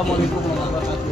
Assalamualaikum warahmatullahi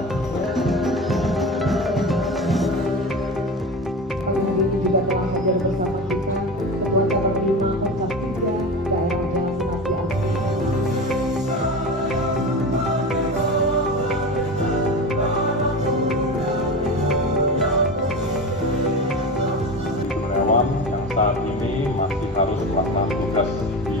yang saat ini masih harus melaksanakan tugas di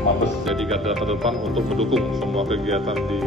Mabes jadi garda terdepan untuk mendukung semua kegiatan di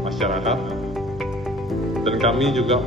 masyarakat. Dan kami juga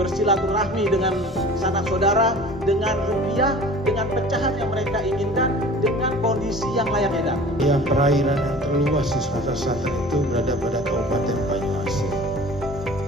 bersilaturahmi dengan sanak saudara, dengan rupiah, dengan pecahan yang mereka inginkan, dengan kondisi yang layak edar. Ya, perairan yang terluas di Sumatera Selatan itu berada pada Kabupaten Banyuasin.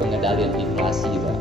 Pengendalian inflasi, Pak.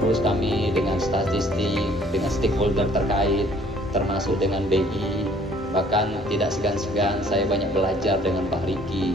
Terus kami dengan statistik, dengan stakeholder terkait, termasuk dengan BI, bahkan tidak segan-segan saya banyak belajar dengan Pak Riki,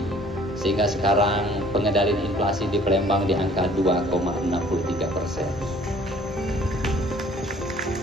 sehingga sekarang pengendalian inflasi di Palembang di angka 2,63%.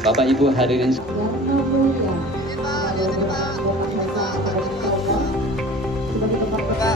Bapak Ibu hadirin.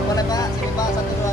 Boleh Pak, sini Pak, 1, 2.